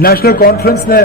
National conference ने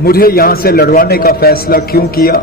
मुझे यहां से लड़वाने का फैसला क्यों किया,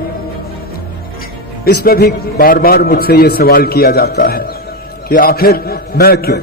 इस पर भी बार बार मुझसे ये सवाल किया जाता है कि आखिर मैं क्यों।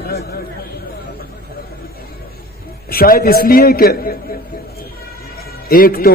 शायद इसलिए कि एक तो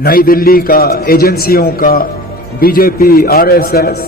नई दिल्ली का, एजेंसियों का, बीजेपी, आरएसएस,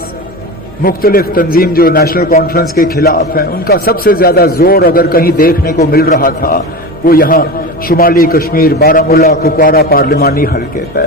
मुख्तलिफ तंजीम जो नेशनल कॉन्फ्रेंस के खिलाफ हैं, उनका सबसे ज्यादा जोर अगर कहीं देखने को मिल रहा था वो यहाँ शुमाली कश्मीर, बारामूला, कुपवारा पार्लिमानी हलके पे।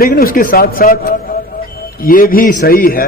लेकिन उसके साथ साथ ये भी सही है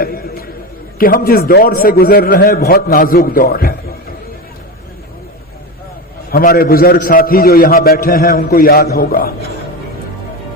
कि हम जिस दौर से गुजर रहे हैं बहुत नाजुक दौर है। हमारे बुजुर्ग साथी जो यहां बैठे हैं उनको याद होगा,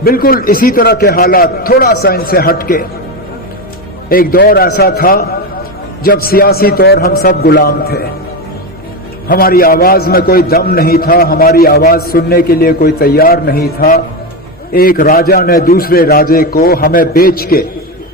बिल्कुल इसी तरह के हालात, थोड़ा सा इनसे हटके एक दौर ऐसा था जब सियासी तौर हम सब गुलाम थे। हमारी आवाज में कोई दम नहीं था, हमारी आवाज सुनने के लिए कोई तैयार नहीं था। एक राजा ने दूसरे राजे को हमें बेच के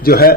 जो है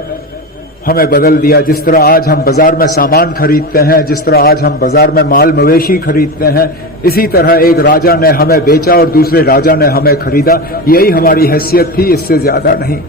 हमें बदल दिया। जिस तरह आज हम बाजार में सामान खरीदते हैं, जिस तरह आज हम बाजार में माल मवेशी खरीदते हैं, इसी तरह एक राजा ने हमें बेचा और दूसरे राजा ने हमें खरीदा। यही हमारी हैसियत थी, इससे ज्यादा नहीं।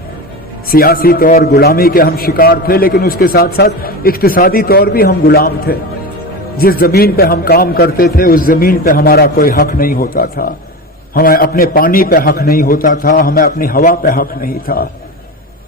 सियासी तौर गुलामी के हम शिकार थे, लेकिन उसके साथ साथ इक्तिसादी तौर भी हम गुलाम थे। जिस जमीन पे हम काम करते थे उस जमीन पे हमारा कोई हक नहीं होता था, हमें अपने पानी पे हक नहीं होता था, हमें अपनी हवा पे हक नहीं था।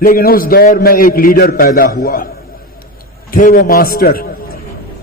लेकिन उस दौर में एक लीडर पैदा हुआ, थे वो मास्टर।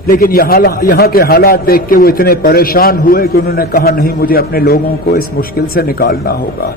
लेकिन यहाँ के हालात देख के वो इतने परेशान हुए कि उन्होंने कहा नहीं, मुझे अपने लोगों को इस मुश्किल से निकालना होगा।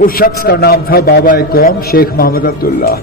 उस शख्स का नाम था बाबा कौम शेख मोहम्मद अब्दुल्ला।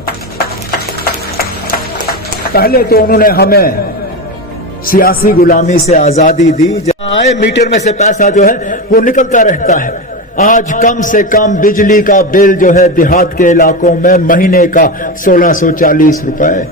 पहले तो उन्होंने हमें सियासी गुलामी से आजादी दी। जहां आए मीटर में से पैसा जो है वो निकलता रहता है। आज कम से कम बिजली का बिल जो है देहात के इलाकों में महीने का 1640 रुपए।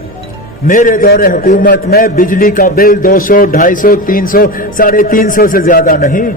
मेरे दौरे हुकूमत में बिजली का बिल 200, 250, 300, 350 से ज्यादा नहीं।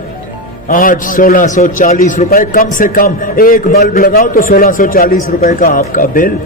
आज 1640 रुपए कम से कम। एक बल्ब लगाओ तो 1640 रुपए का आपका बिल।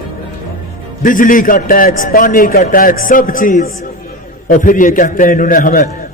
बिजली का टैक्स, पानी का टैक्स, सब चीज। और फिर ये कहते हैं इन्होंने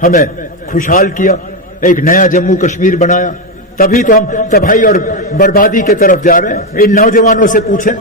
हमें खुशहाल किया, एक नया जम्मू कश्मीर बनाया। तभी तो हम तबाही और बर्बादी की तरफ जा रहे हैं। इन नौजवानों से पूछें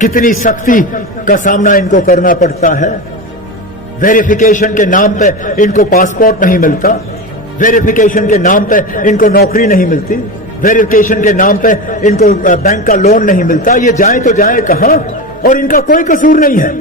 कितनी सख्ती का सामना इनको करना पड़ता है। वेरिफिकेशन के नाम पे इनको पासपोर्ट नहीं मिलता, वेरिफिकेशन के नाम पे इनको नौकरी नहीं मिलती, वेरिफिकेशन के नाम पे इनको बैंक का लोन नहीं मिलता। ये जाए तो जाए कहां? और इनका कोई कसूर नहीं है।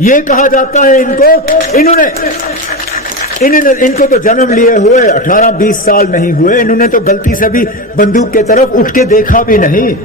ये कहा जाता है इनको तो जन्म लिए हुए 18-20 साल नहीं हुए, इन्होंने तो गलती से भी बंदूक के तरफ उठ के देखा भी नहीं।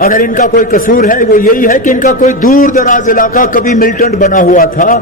अगर इनका कोई कसूर है वो यही है कि इनका कोई दूर दराज इलाका कभी मिलिटेंट बना हुआ था।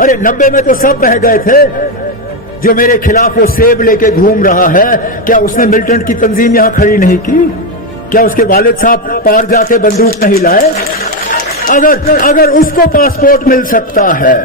अरे 90 में तो सब बह गए थे। जो मेरे खिलाफ वो सेब लेके घूम रहा है, क्या उसने मिलिटेंट की तंजीम यहां खड़ी नहीं की? क्या उसके वालिद साहब पार जाके बंदूक नहीं लाए? अगर उसको पासपोर्ट मिल सकता है,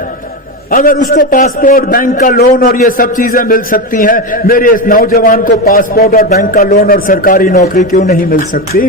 अगर उसको पासपोर्ट, बैंक का लोन और ये सब चीजें मिल सकती हैं, मेरे इस नौजवान को पासपोर्ट और बैंक का लोन और सरकारी नौकरी क्यों नहीं मिल सकती?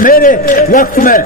मेरे वक्त में,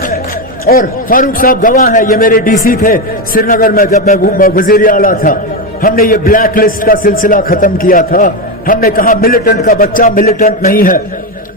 और फारूक साहब गवाह है, ये मेरे डीसी थे श्रीनगर में जब मैं वजीर आला था। हमने ये ब्लैक लिस्ट का सिलसिला खत्म किया था। हमने कहा मिलिटेंट का बच्चा मिलिटेंट नहीं है,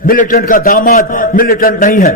मिलिटेंट का दामाद मिलिटेंट नहीं है,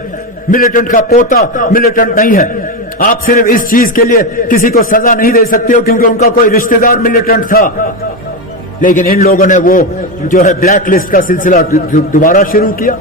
मिलिटेंट का पोता मिलिटेंट नहीं है। आप सिर्फ इस चीज के लिए किसी को सजा नहीं दे सकते हो क्योंकि उनका कोई रिश्तेदार मिलिटेंट था। लेकिन इन लोगों ने वो जो है ब्लैक लिस्ट का सिलसिला दोबारा शुरू किया।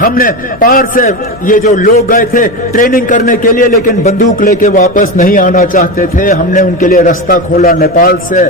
हमने पार से ये जो लोग गए थे ट्रेनिंग करने के लिए, लेकिन बंदूक लेके वापस नहीं आना चाहते थे, हमने उनके लिए रास्ता खोला नेपाल से।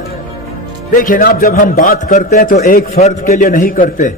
देखिए ना, जब हम बात करते हैं तो एक फर्द के लिए नहीं करते,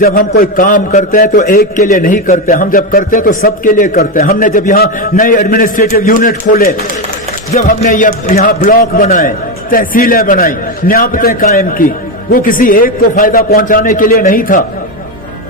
जब हम कोई काम करते हैं तो एक के लिए नहीं करते, हम जब करते हैं तो सबके लिए करते हैं। हमने जब यहाँ नए एडमिनिस्ट्रेटिव यूनिट खोले, जब हमने यहाँ ब्लॉक बनाए, तहसीलें बनाई, न्याबतें कायम की, वो किसी एक को फायदा पहुंचाने के लिए नहीं था,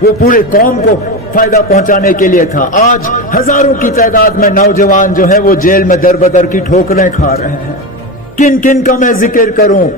वो पूरे कौम को फायदा पहुंचाने के लिए था। आज हजारों की तादाद में नौजवान जो है वो जेल में दर-बदर की ठोकरें खा रहे हैं। किन किन का मैं जिक्र करूं,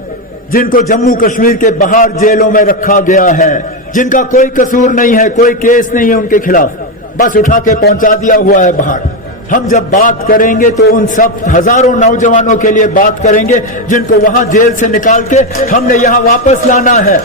जिनको जम्मू कश्मीर के बाहर जेलों में रखा गया है, जिनका कोई कसूर नहीं है, कोई केस नहीं है उनके खिलाफ, बस उठा के पहुंचा दिया हुआ है बाहर। हम जब बात करेंगे तो उन सब हजारों नौजवानों के लिए बात करेंगे जिनको वहां जेल से निकाल के हमने यहां वापस लाना है।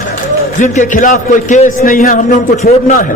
जिनके खिलाफ कोई केस नहीं है हमने उनको छोड़ना है,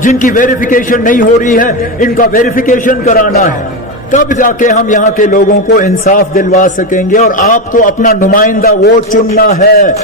जिनकी वेरिफिकेशन नहीं हो रही है इनका वेरिफिकेशन कराना है, तब जाके हम यहाँ के लोगों को इंसाफ दिलवा सकेंगे। और आपको अपना नुमाइंदा वोट चुनना है,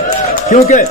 क्योंकि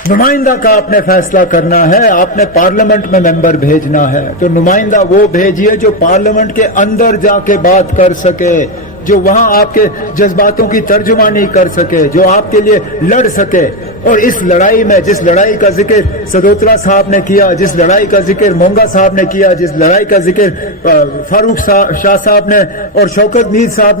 नुमाइंदा का आपने फैसला करना है, आपने पार्लियामेंट में मेंबर भेजना है, तो नुमाइंदा वो भेजिए जो पार्लियामेंट के अंदर जाके बात कर सके, जो वहां आपके जज्बातों की तर्जुमानी कर सके, जो आपके लिए लड़ सके। और इस लड़ाई में, जिस लड़ाई का जिक्र सदोत्रा साहब ने किया, जिस लड़ाई का जिक्र मोंगा साहब ने किया, जिस लड़ाई का जिक्र फारूक शाह साहब ने और शौकत मीर साहब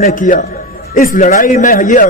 ने किया, इस लड़ाई में ये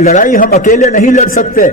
लड़ाई हम अकेले नहीं लड़ सकते,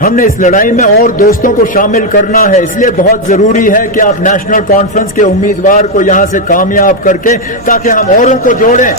हमने इस लड़ाई में और दोस्तों को शामिल करना है। इसलिए बहुत जरूरी है कि आप नेशनल कॉन्फ्रेंस के उम्मीदवार को यहां से कामयाब करके, ताकि हम औरों को जोड़ें,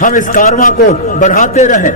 हम इस कारवां को बढ़ाते रहें,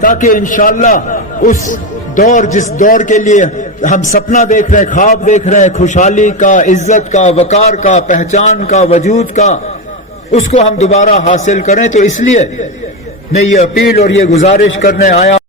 ताकि इंशाअल्लाह उस दौर, जिस दौर के लिए हम सपना देख रहे हैं, ख्वाब देख रहे हैं, खुशहाली का, इज्जत का, वकार का, पहचान का, वजूद का, उसको हम दोबारा हासिल करें। तो इसलिए मैं ये अपील और ये गुजारिश करने आया